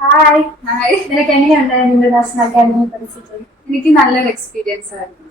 Hi. Hi. നിനക്ക് എങ്ങനെയുണ്ടായിരുന്നു international academy പഠിച്ചിട്ട്? എനിക്ക് നല്ലൊരു എക്സ്പീരിയൻസ് ആയിരുന്നു.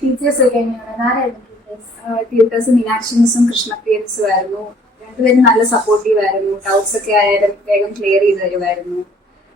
ടീച്ചേഴ്സ് ഒക്കെ എങ്ങനെയാണ്? ആരായിരുന്നു ടീച്ചേഴ്സ്? ട്യൂട്ടേഴ്സ് മീനാക്ഷി മിസ്സും കൃഷ്ണപ്രിയ മിസ്സും ആയിരുന്നു. രണ്ടുപേരും നല്ല സപ്പോർട്ടീവ് ആയിരുന്നു. ഡൗട്ട്സ് ഒക്കെ ആയാലും വേഗം ക്ലിയർ ചെയ്ത് തരുമായിരുന്നു.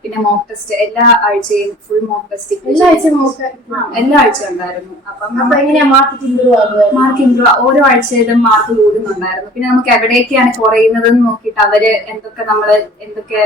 പിന്നെ മോക്ക് ടെസ്റ്റ് എല്ലാ ആഴ്ചയും ഫുൾ മോക്ക് ടെസ്റ്റ് എല്ലാ ആഴ്ചയും നോക്കാൻ എല്ലാ ആഴ്ചയും ഉണ്ടായിരുന്നു. അപ്പൊ എങ്ങനെയാ മാർക്ക് ഇമ്പ്രൂവ് ആകുമായിരുന്നു? മാർക്ക് ഇമ്പ്രൂവ് ഓരോ ആഴ്ചയിലും മാർക്ക് കൂടുന്നുണ്ടായിരുന്നു. പിന്നെ നമുക്ക് എവിടേക്കാണ് കുറയുന്നതെന്ന് നോക്കിയിട്ട് അവര് എന്തൊക്കെ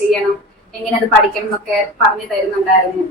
ചെയ്യണം, എങ്ങനെ അത് പഠിക്കണം എന്നൊക്കെ പറഞ്ഞു തരുന്നുണ്ടായിരുന്നു.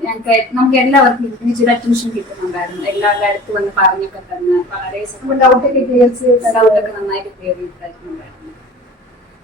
നമുക്ക് എല്ലാവർക്കും ഇൻഡിവിജ്വൽ അറ്റൻഷൻ കിട്ടുന്നുണ്ടായിരുന്നു. എല്ലാവരുടെ അടുത്ത് വന്ന് പറഞ്ഞൊക്കെ തന്നെ വളരെ ഡൗട്ടൊക്കെ ക്ലിയർ ചെയ്ത് ഡൗട്ടൊക്കെ നന്നായിട്ട് ക്ലിയർ ചെയ്ത് തരുന്നുണ്ടായിരുന്നു.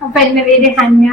അപ്പൊ എന്റെ പേര് ഹന്യ.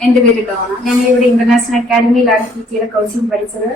എന്റെ പേര് ഡോണ. ഞങ്ങൾ ഇവിടെ ഇന്റർനാഷണൽ അക്കാദമിയിലാണ് PG കോച്ചിങ് പഠിച്ചത്.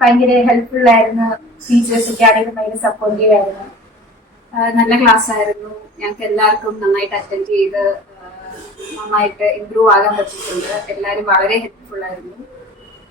ഭയങ്കര ഹെൽപ്ഫുൾ ആയിരുന്നു. ടീച്ചേഴ്സ് ഒക്കെ ആണെങ്കിലും ഭയങ്കര സപ്പോർട്ടീവ് ആയിരുന്നു. നല്ല ക്ലാസ് ആയിരുന്നു. ഞങ്ങൾക്ക് എല്ലാവർക്കും നന്നായിട്ട് അറ്റൻഡ് ചെയ്ത് നന്നായിട്ട് ഇംപ്രൂവ് ആകാൻ പറ്റിയിട്ടുണ്ട്. എല്ലാവരും വളരെ ഹെൽപ്ഫുൾ ആയിരുന്നു.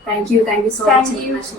Thank you so much.